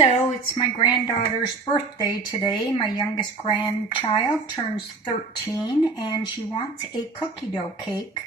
Hello, it's my granddaughter's birthday today. My youngest grandchild turns 13 and she wants a cookie dough cake.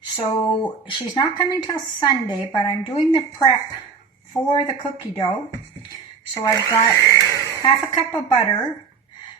So she's not coming till Sunday, but I'm doing the prep for the cookie dough. So I've got half a cup of butter,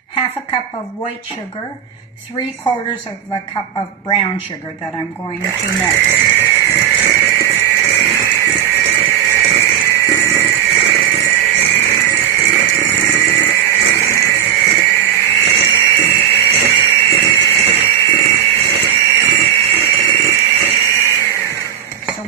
half a cup of white sugar, 3/4 of a cup of brown sugar that I'm going to mix.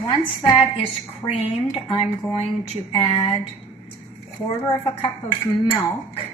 Once that is creamed, I'm going to add 1/4 cup of milk,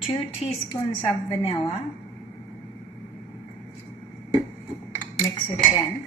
2 teaspoons of vanilla, mix it again,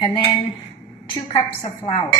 and then 2 cups of flour.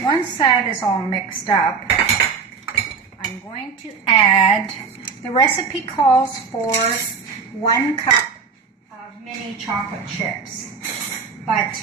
Once that is all mixed up, I'm going to add, the recipe calls for 1 cup of mini chocolate chips, but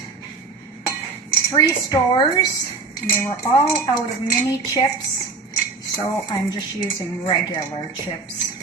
3 stores, and they were all out of mini chips, so I'm just using regular chips.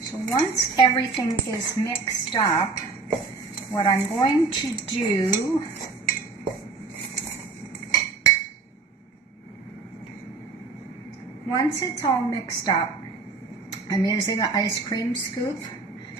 So once everything is mixed up, what I'm going to do once it's all mixed up, I'm using an ice cream scoop.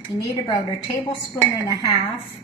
You need about 1.5 tablespoons,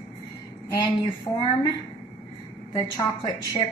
and you form the chocolate chip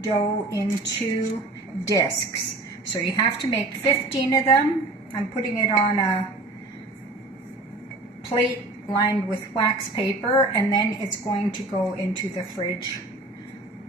dough into discs. So you have to make 15 of them. I'm putting it on a plate lined with wax paper, and then it's going to go into the fridge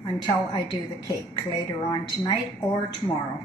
until I do the cake later on tonight or tomorrow.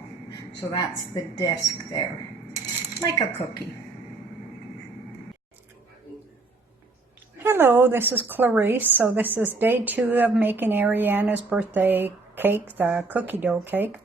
So that's the disc there, like a cookie. Hello, this is Clarice. So this is day 2 of making Ariana's birthday cake, the cookie dough cake.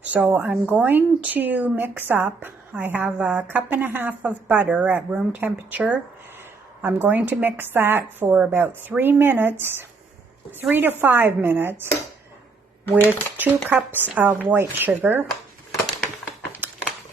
So I'm going to mix up, I have 1.5 cups of butter at room temperature. I'm going to mix that for about 3 minutes, 3 to 5 minutes, with 2 cups of white sugar.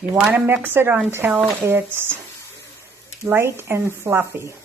You want to mix it until it's light and fluffy.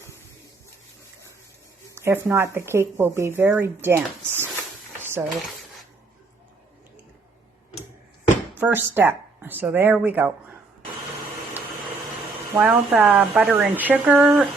If not, the cake will be very dense. So, first step. So there we go. While the butter and sugar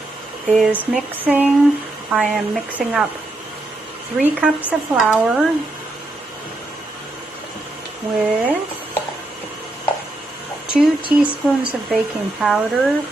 is mixing, I am mixing up 3 cups of flour with 2 teaspoons of baking powder,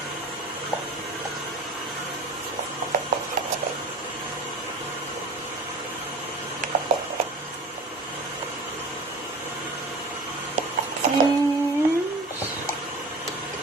and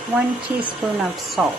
1 teaspoon of salt.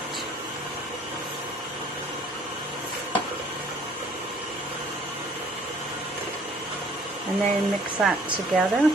And then mix that together.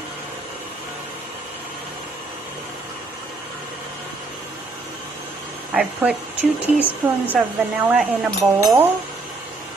I've put 2 teaspoons of vanilla in a bowl,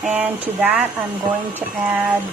and to that I'm going to add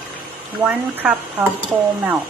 1 cup of whole milk.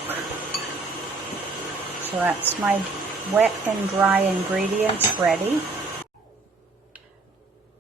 So that's my wet and dry ingredients ready.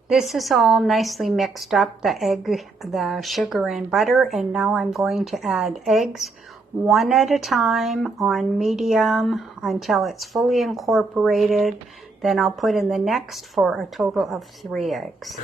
This is all nicely mixed up, the egg, the sugar and butter, and now I'm going to add eggs 1 at a time on medium until it's fully incorporated. Then I'll put in the next for a total of 3 eggs.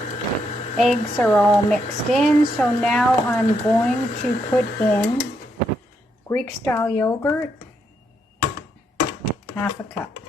Eggs are all mixed in, so now I'm going to put in Greek style yogurt, 1/2 cup.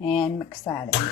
And mix that in.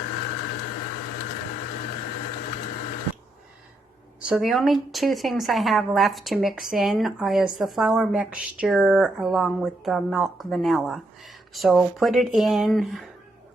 So the only two things I have left to mix in is the flour mixture along with the milk vanilla. So put it in,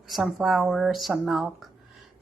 some flour, some milk,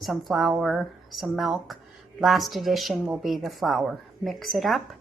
some flour, some milk. Last addition will be the flour. Mix it up.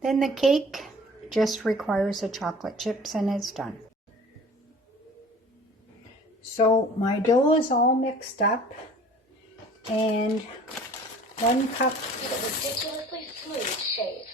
Then the cake just requires the chocolate chips and it's done. So my dough is all mixed up, and 1 cup. With a ridiculously smooth shave.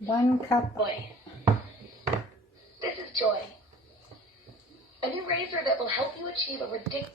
1 cup. Joy. This is Joy. A new razor that will help you achieve a ridiculous.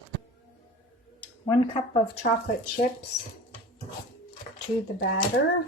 1 cup of chocolate chips to the batter.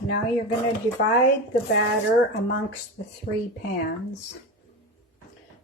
Now you're going to divide the batter amongst the 3 pans.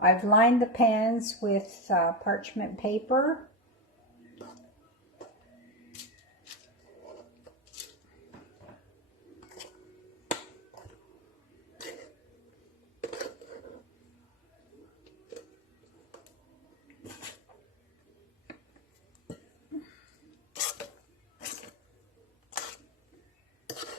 I've lined the pans with parchment paper.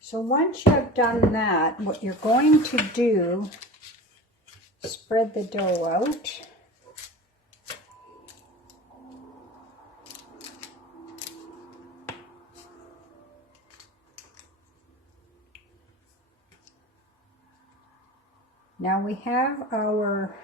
So once you have done that, what you're going to do, spread the dough out. Now we have our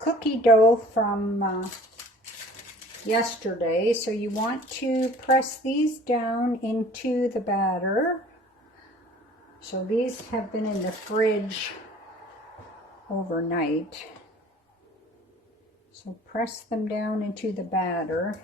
cookie dough from yesterday, so you want to press these down into the batter. So these have been in the fridge overnight. So press them down into the batter.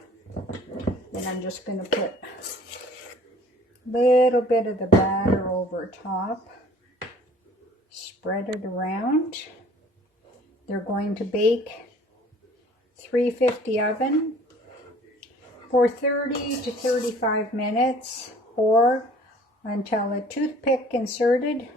Then I'm just going to put a little bit of the batter over top. Spread it around. They're going to bake 350 oven for 30 to 35 minutes, or until a toothpick inserted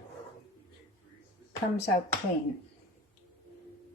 comes out clean.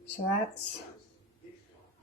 So that's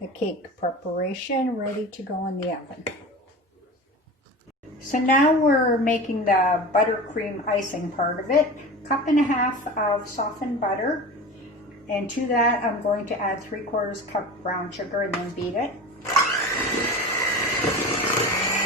the cake preparation ready to go in the oven. So now we're making the buttercream icing part of it. 1.5 cups of softened butter, and to that I'm going to add 3/4 cup brown sugar and then beat it.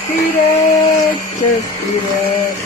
Beat it! Just beat it!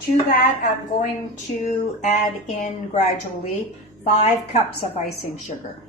To that, I'm going to add in gradually 5 cups of icing sugar.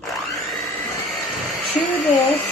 To this,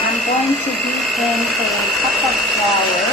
I'm going to beat in a cup of flour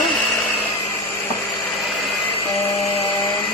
and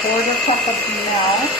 1/4 cup of milk,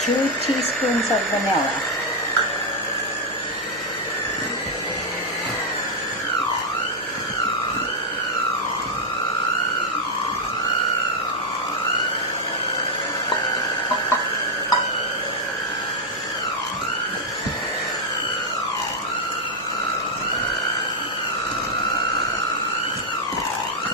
two teaspoons of vanilla.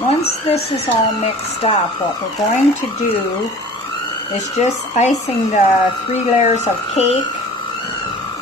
Once this is all mixed up, what we're going to do is just icing the 3 layers of cake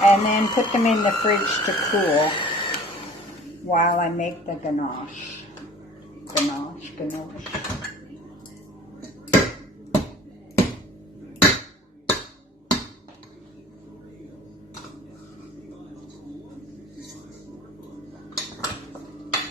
and then put them in the fridge to cool while I make the ganache. Ganache.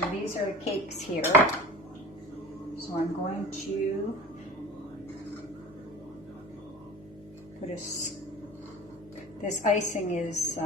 And these are the cakes here. So I'm going to put this icing is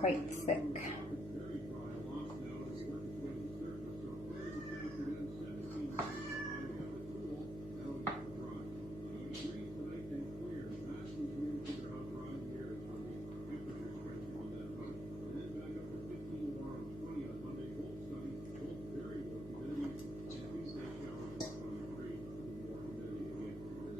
quite thick.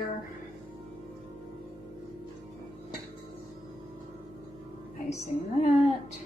layer. Icing that.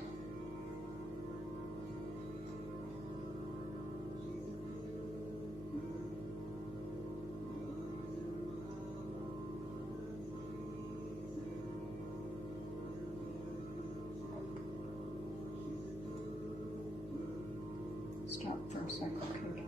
Stop for a second. Okay.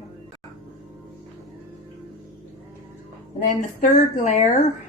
And then the third layer,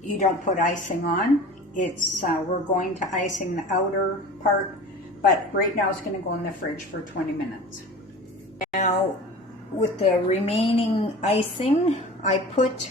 you don't put icing on. It's we're going to icing the outer part, but right now it's going to go in the fridge for 20 minutes. Now, with the remaining icing, I put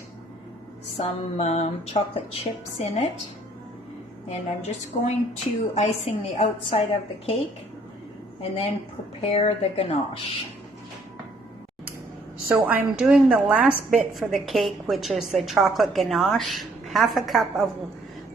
some chocolate chips in it, and I'm just going to icing the outside of the cake and then prepare the ganache. So I'm doing the last bit for the cake, which is the chocolate ganache. Half a cup of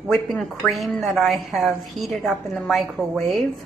whipping cream that I have heated up in the microwave.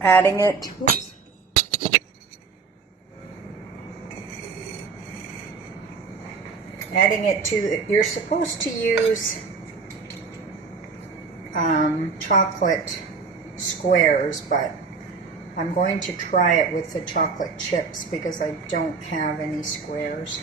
Adding it, oops. Adding it to, you're supposed to use chocolate squares, but I'm going to try it with the chocolate chips because I don't have any squares.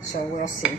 So we'll see.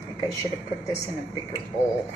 I think I should have put this in a bigger bowl.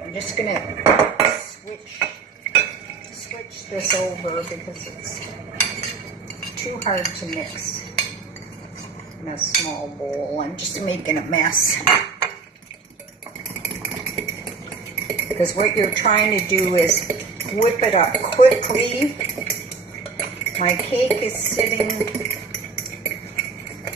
I'm just gonna switch this over because it's too hard to mix in a small bowl. I'm just making a mess. Because what you're trying to do is whip it up quickly. My cake is sitting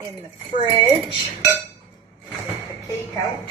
in the fridge. Take the cake out.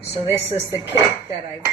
So this is the cake that I've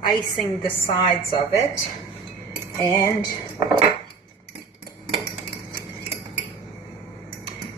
icing the sides of it, and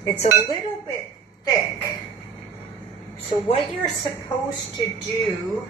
it's a little bit thick. So what you're supposed to do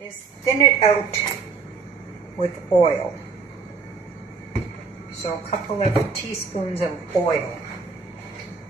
is thin it out with oil. So a couple of teaspoons of oil.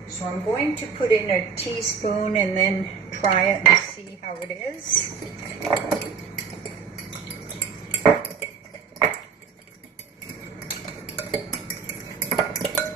So I'm going to put in a teaspoon and then try it and see how it is.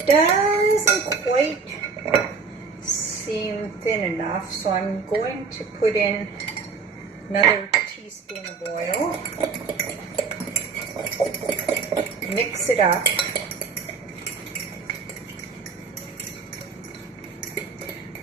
Doesn't quite seem thin enough, so I'm going to put in another teaspoon of oil. Mix it up.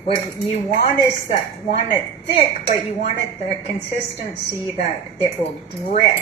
What you want is that want it thick, but you want it the consistency that it will drip.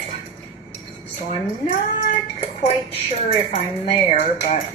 So I'm not quite sure if I'm there, but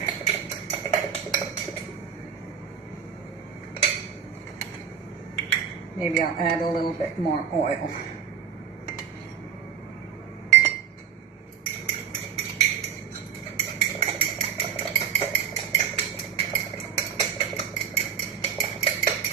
maybe I'll add a little bit more oil.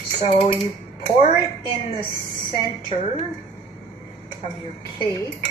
So you pour it in the center of your cake.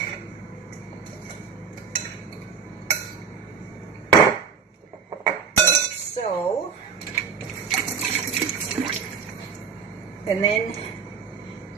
Like so. And then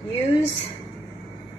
use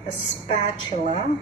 a spatula.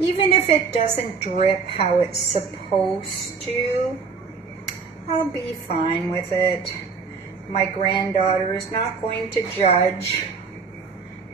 Even if it doesn't drip how it's supposed to, I'll be fine with it. My granddaughter is not going to judge.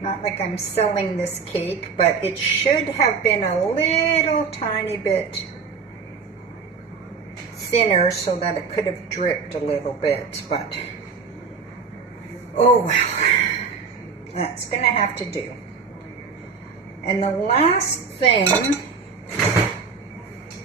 Not like I'm selling this cake, but it should have been a little tiny bit thinner so that it could have dripped a little bit, but oh well, that's gonna have to do. And the last thing,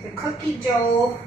the cookie dough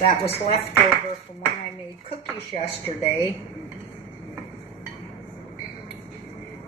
that was left over from when I made cookies yesterday.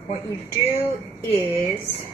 what you do is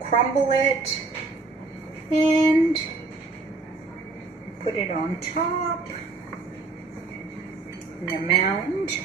crumble it and put it on top in a mound.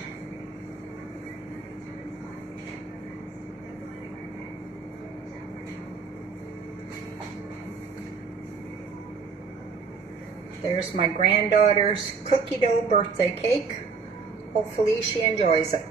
There's my granddaughter's cookie dough birthday cake. Hopefully she enjoys it.